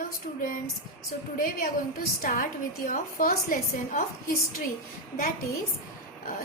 Hello students, so today we are going to start with your first lesson of history, that is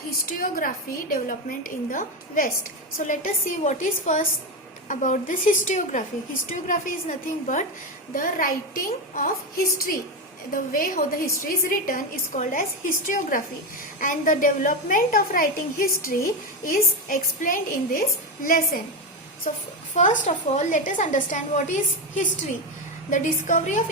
historiography development in the West. So let us see what is first about this historiography. Historiography is nothing but the writing of history. The way how the history is written is called as historiography, and the development of writing history is explained in this lesson. So first of all, let us understand what is history. The discovery of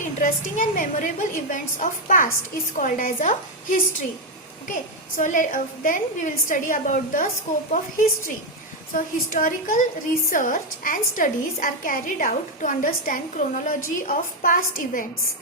interesting and memorable events of past is called as a history. Okay, so then we will study about the scope of history. So historical research and studies are carried out to understand chronology of past events.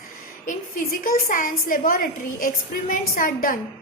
In physical science laboratory, experiments are done.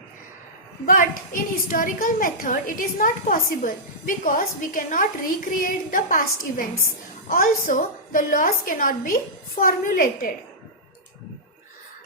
But in historical method, it is not possible because we cannot recreate the past events. Also, the laws cannot be formulated.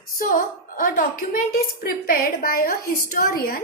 So, a document is prepared by a historian.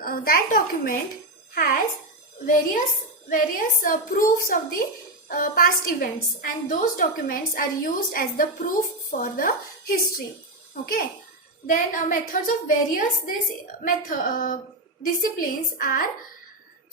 That document has various proofs of the past events, and those documents are used as the proof for the history. Okay. Then methods of various disciplines are,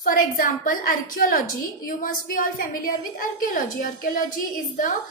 for example, archaeology. You must be all familiar with archaeology. Archaeology is the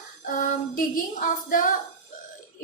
digging of the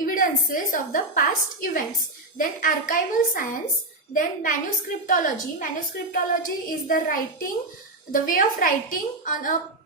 evidences of the past events. Then archival science. Then manuscriptology. Manuscriptology is the way of writing on a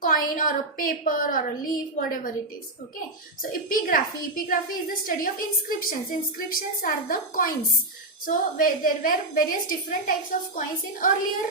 coin or a paper or a leaf, whatever it is. Okay, so epigraphy is the study of inscriptions are the coins. So there were various different types of coins in earlier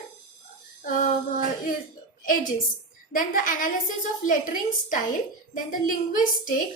ages. Then the analysis of lettering style. Then the linguistic,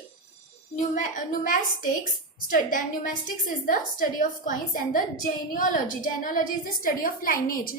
numismatics. Then numismatics is the study of coins, and the genealogy is the study of lineage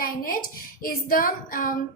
is the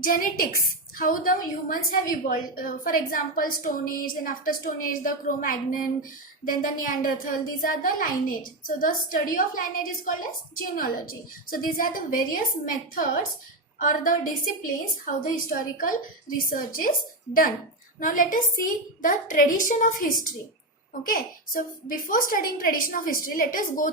genetics, how the humans have evolved. For example, Stone Age, and after Stone Age the Cro-Magnon, then the Neanderthal. These are the lineage. So the study of lineage is called as genealogy. So these are the various methods or the disciplines how the historical research is done. Now let us see the tradition of history. Okay, so before studying tradition of history, let us go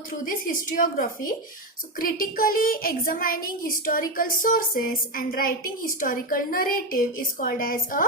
through this historiography. So critically examining historical sources and writing historical narrative is called as a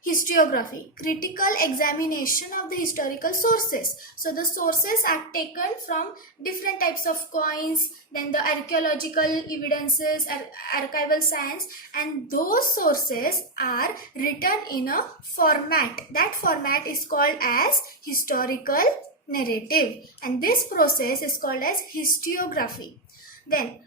historiography. Critical examination of the historical sources. So the sources are taken from different types of coins, then the archaeological evidences, archival science, and those sources are written in a format. That format is called as historical narrative, and this process is called as historiography. Then,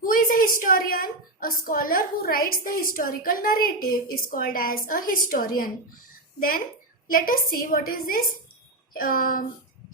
who is a historian? A scholar who writes the historical narrative is called as a historian. Then, let us see what is this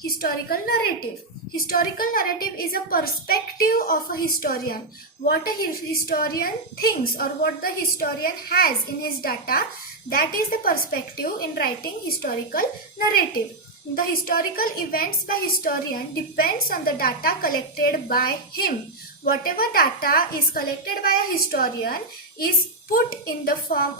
historical narrative. Historical narrative is a perspective of a historian. What a historian thinks or what the historian has in his data, that is the perspective in writing historical narrative. The historical events by historian depends on the data collected by him. Whatever data is collected by a historian is put in the form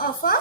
of a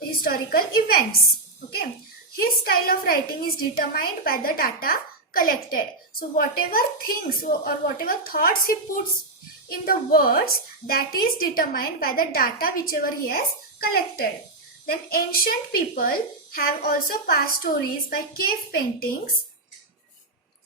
historical events. Okay, his style of writing is determined by the data collected. So whatever things or whatever thoughts he puts in the words, that is determined by the data whichever he has collected. Then ancient people have also passed stories by cave paintings,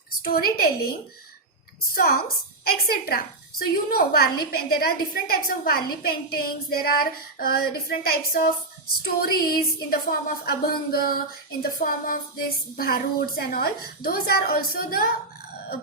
storytelling, songs, etc. So you know there are different types of Varli paintings, there are different types of stories in the form of Abhanga, in the form of this Bharuds and all. Those are also the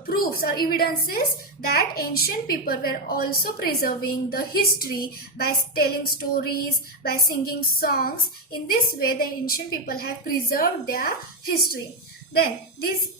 proofs or evidences that ancient people were also preserving the history by telling stories, by singing songs. In this way, the ancient people have preserved their history. Then these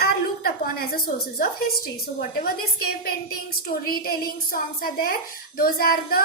are looked upon as the sources of history. So whatever these cave paintings, storytelling, songs are there, those are the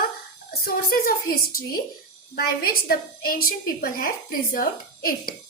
sources of history by which the ancient people have preserved it.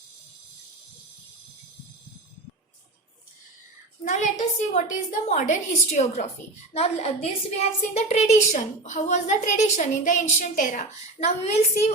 Now let us see what is the modern historiography. Now this we have seen the tradition. How was the tradition in the ancient era? Now we will see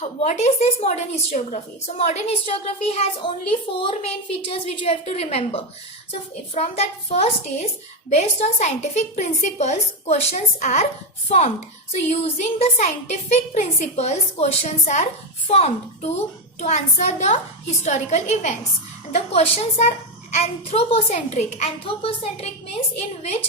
what is this modern historiography. So modern historiography has only 4 main features which you have to remember. So from that, first is based on scientific principles, questions are formed. So using the scientific principles, questions are formed to answer the historical events. The questions are anthropocentric. Anthropocentric means in which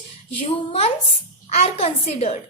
humans are considered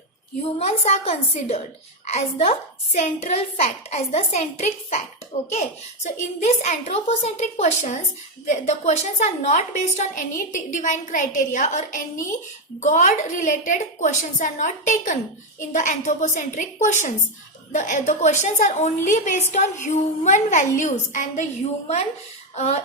as the central fact, as the centric fact. Okay, so in this anthropocentric questions, the questions are not based on any divine criteria, or any god related questions are not taken in the anthropocentric questions. The questions are only based on human values and the human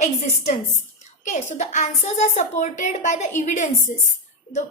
existence. Okay, so the answers are supported by the evidences.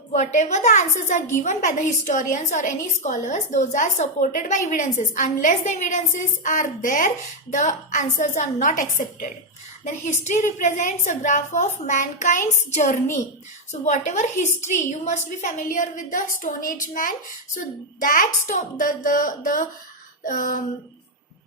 Whatever the answers are given by the historians or any scholars, those are supported by evidences. Unless the evidences are there, the answers are not accepted. Then history represents a graph of mankind's journey. So whatever history, you must be familiar with the Stone Age man. So that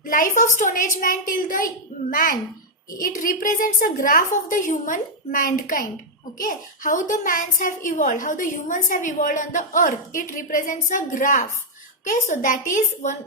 life of Stone Age man till the man, it represents a graph of the human mankind. Okay, how the mans have evolved, how the humans have evolved on the earth, it represents a graph. Okay, so that is one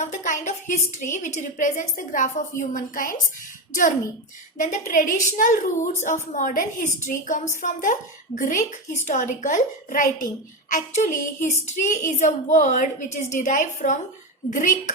of the kind of history which represents the graph of humankind's journey. Then the traditional roots of modern history comes from the Greek historical writing. Actually, history is a word which is derived from Greek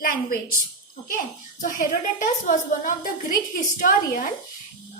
language. Okay, so Herodotus was one of the Greek historian.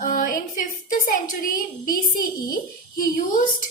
In 5th century BCE, he used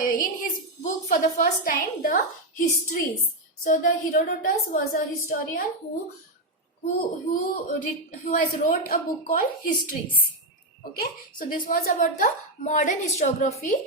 in his book for the first time the histories. So the Herodotus was a historian who has wrote a book called Histories. Okay, so this was about the modern historiography.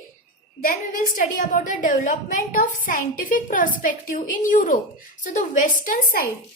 Then we will study about the development of scientific perspective in Europe. So the western side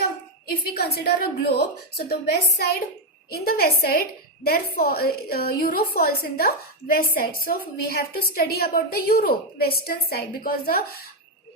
of, if we consider a globe, so the west side, therefore Europe falls in the west side. So we have to study about the Europe western side, because the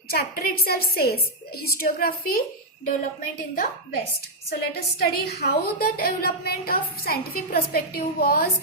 chapter itself says historiography development in the west. So let us study how the development of scientific perspective was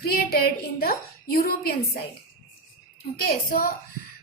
created in the European side. Okay, so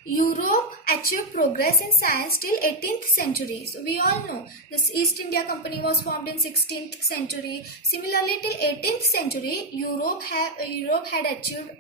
Europe achieved progress in science till 18th century. So we all know this East India Company was formed in 16th century. Similarly, till 18th century, Europe had achieved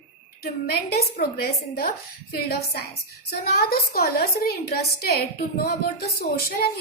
tremendous progress in the field of science. So now the scholars were interested to know about the social and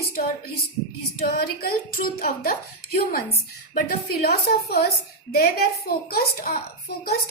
historical truth of the humans. But the philosophers, they were focused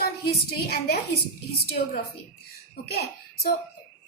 on history and their historiography. Okay, so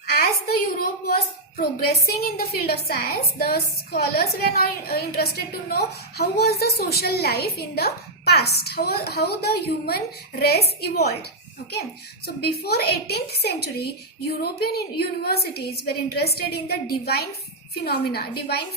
as the Europe was progressing in the field of science, the scholars were now interested to know how was the social life in the past, how the human race evolved. Okay, so before 18th century, European universities were interested in the divine phenomena. Divine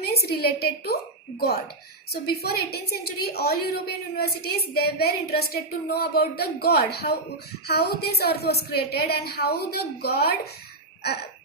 means related to God. So before 18th century, all European universities, they were interested to know about the God, how this earth was created, and how the God,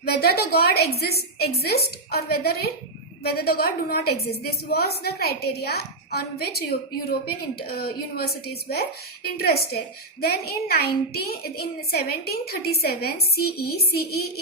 whether the God exists or whether the God do not exist. This was the criteria on which European universities were interested. Then in 1737 CE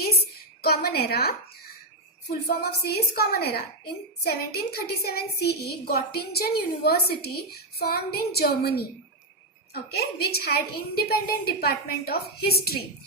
is Common Era. Full form of CE is Common Era. In 1737 CE, Göttingen University formed in Germany, okay, which had independent department of history.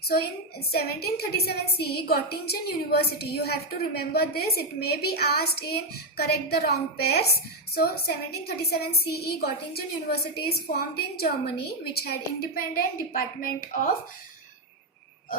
So in 1737 CE, Göttingen University, you have to remember this, it may be asked in correct the wrong pairs. So 1737 CE, Göttingen University is formed in Germany, which had independent department of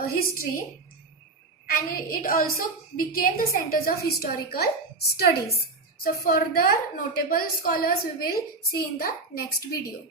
history, and it also became the centers of historical studies. So further notable scholars we will see in the next video.